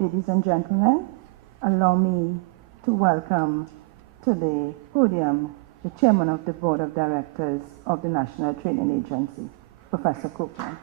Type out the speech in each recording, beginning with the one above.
Ladies and gentlemen, allow me to welcome to the podium the Chairman of the Board of Directors of the National Training Agency, Professor Copeland.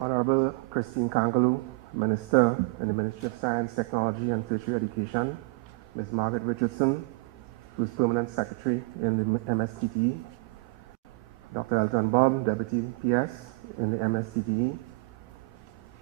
Honorable Christine Kangaloo, Minister in the Ministry of Science, Technology and Tertiary Education, Ms. Margaret Richardson, who is Permanent Secretary in the MSTTE, Dr. Elton Bob, Deputy PS in the MSTTE.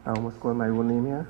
I almost called my own name here.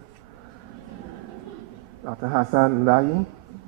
Dr. Hassan Ndayi,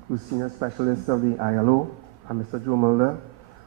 who is Senior Specialist of the ILO, and Mr. Joe Mulder,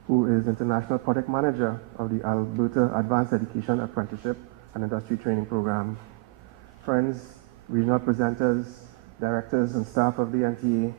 who is International Project Manager of the Alberta Advanced Education Apprenticeship and Industry Training Program. Friends, regional presenters, directors and staff of the NTA,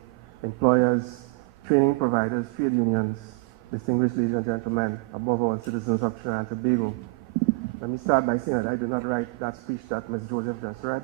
employers, training providers, trade unions, distinguished ladies and gentlemen, above all, citizens of Trinidad and Tobago. Let me start by saying that I did not write that speech that Ms. Joseph just read.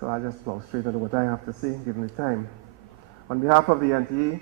So I'll just plow straight into what I have to say, given the time. On behalf of the NTA,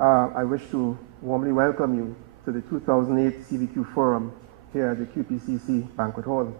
I wish to warmly welcome you to the 2008 CVQ Forum here at the QPCC Banquet Hall.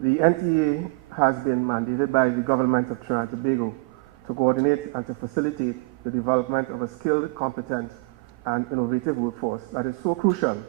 The NTA has been mandated by the government of Trinidad and Tobago to coordinate and to facilitate the development of a skilled, competent, and innovative workforce that is so crucial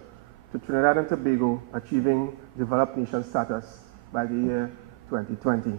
to Trinidad and Tobago achieving developed nation status by the year 2020.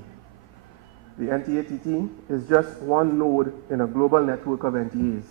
The NTA-TT is just one node in a global network of NTAs.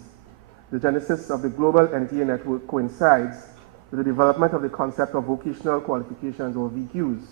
The genesis of the global NTA network coincides with the development of the concept of vocational qualifications, or VQs,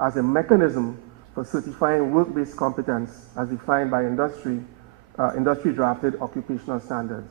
as a mechanism for certifying work-based competence as defined by industry-drafted occupational standards.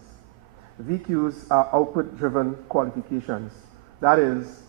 VQs are output-driven qualifications. That is,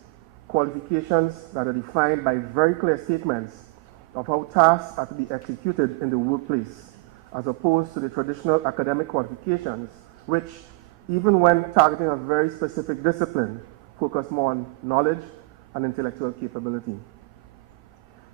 qualifications that are defined by very clear statements of how tasks are to be executed in the workplace, as opposed to the traditional academic qualifications, which, even when targeting a very specific discipline, focus more on knowledge and intellectual capability.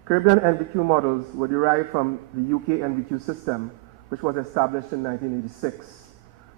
Caribbean NVQ models were derived from the UK NVQ system, which was established in 1986.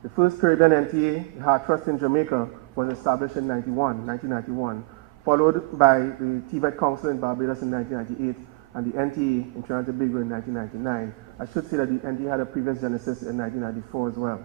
The first Caribbean NTA, the Heart Trust in Jamaica, was established in 1991, followed by the TVET Council in Barbados in 1998, and the NTA in Trinidad and Tobago in 1999. I should say that the NTA had a previous genesis in 1994 as well.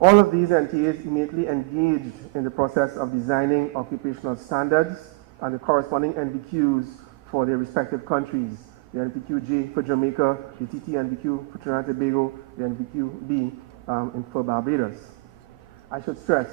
All of these NTAs immediately engaged in the process of designing occupational standards and the corresponding NVQs for their respective countries. The NVQ-J for Jamaica, the TT NVQ for Trinidad and Tobago, the NVQ-B for Barbados. I should stress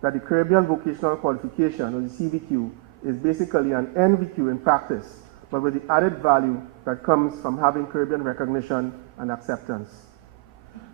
that the Caribbean Vocational Qualification, or the CVQ, is basically an NVQ in practice, but with the added value that comes from having Caribbean recognition and acceptance.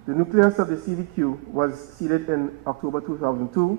The nucleus of the CVQ was seeded in October 2002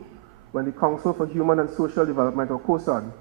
when the Council for Human and Social Development, or COSOD,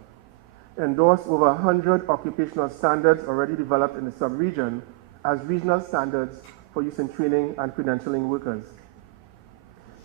endorsed over 100 occupational standards already developed in the sub-region as regional standards for use in training and credentialing workers.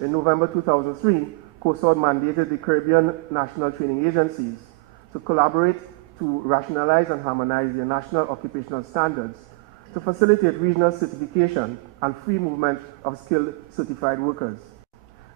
In November 2003, COSOD mandated the Caribbean national training agencies to collaborate to rationalize and harmonize their national occupational standards to facilitate regional certification and free movement of skilled certified workers.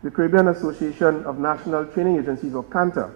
The Caribbean Association of National Training Agencies, or CANTA,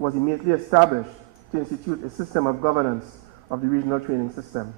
was immediately established to institute a system of governance of the regional training system.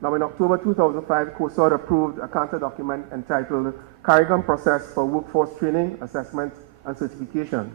Now, in October 2005, COSOD approved a CANTA document entitled Carrigan Process for Workforce Training, Assessment and Certification.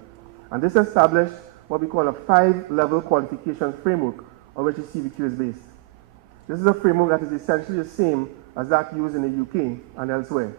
And this established what we call a 5-level qualification framework on which the CVQ is based. This is a framework that is essentially the same as that used in the UK and elsewhere.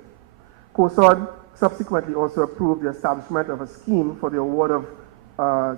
COSOD subsequently also approved the establishment of a scheme for the award of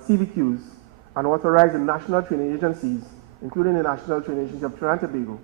CVQs and authorized the national training agencies, including the National Training Agency of Trinidad and Tobago,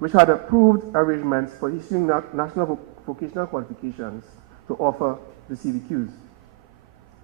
which had approved arrangements for issuing national vocational qualifications to offer the CVQs.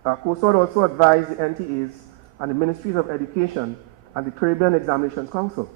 COSOD also advised the NTAs and the Ministries of Education and the Caribbean Examinations Council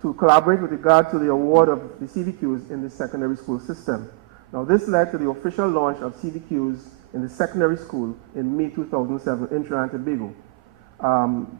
to collaborate with regard to the award of the CVQs in the secondary school system. Now, this led to the official launch of CVQs in the secondary school in May 2007 in Trinidad and Tobago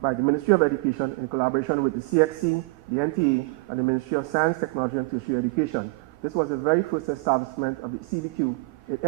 by the Ministry of Education in collaboration with the CXC, the NTA, and the Ministry of Science, Technology and Tertiary Education. This was the very first establishment of the CVQ in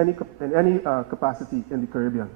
any capacity in the Caribbean.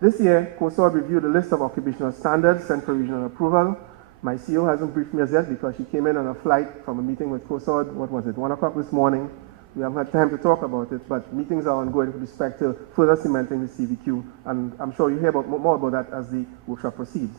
This year, COSOD reviewed a list of occupational standards sent for regional approval My CEO hasn't briefed me as yet because she came in on a flight from a meeting with COSOD, what was it, 1 o'clock this morning. We haven't had time to talk about it, but meetings are ongoing with respect to further cementing the CVQ, and I'm sure you'll hear more about that as the workshop proceeds.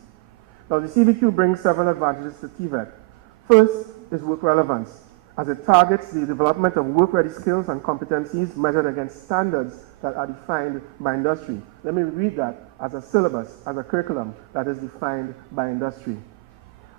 Now, the CVQ brings several advantages to TVET. First is work relevance, as it targets the development of work-ready skills and competencies measured against standards that are defined by industry. Let me read that as a syllabus, as a curriculum that is defined by industry.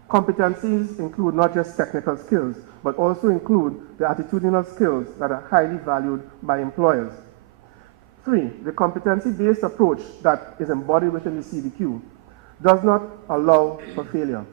Competencies include not just technical skills, but also include the attitudinal skills that are highly valued by employers. 3, the competency-based approach that is embodied within the CVQ does not allow for failure.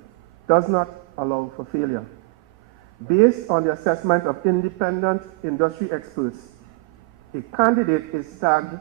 Does not allow for failure. Based on the assessment of independent industry experts, a candidate is tagged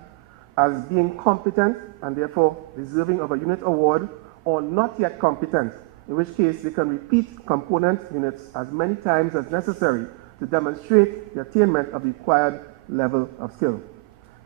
as being competent and therefore deserving of a unit award, or not yet competent, in which case they can repeat component units as many times as necessary to demonstrate the attainment of the required level of skill.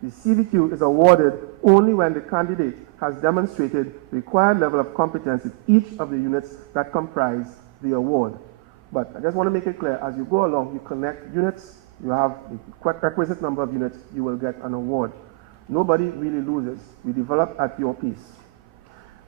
The CVQ is awarded only when the candidate has demonstrated the required level of competence in each of the units that comprise the award. But I just want to make it clear, as you go along, you connect units, you have the requisite number of units, you will get an award. Nobody really loses. We develop at your pace.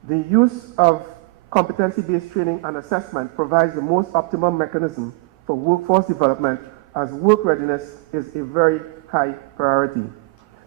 The use of competency-based training and assessment provides the most optimum mechanism for workforce development, as work readiness is a very high priority.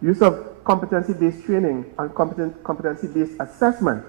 Use of competency-based training and competency-based assessment,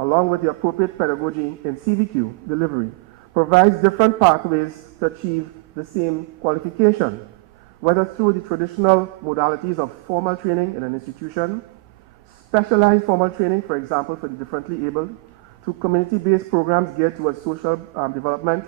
along with the appropriate pedagogy in CVQ delivery, provides different pathways to achieve the same qualification, whether through the traditional modalities of formal training in an institution, specialized formal training, for example, for the differently abled, through community-based programs geared towards social development,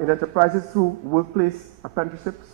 in enterprises through workplace apprenticeships,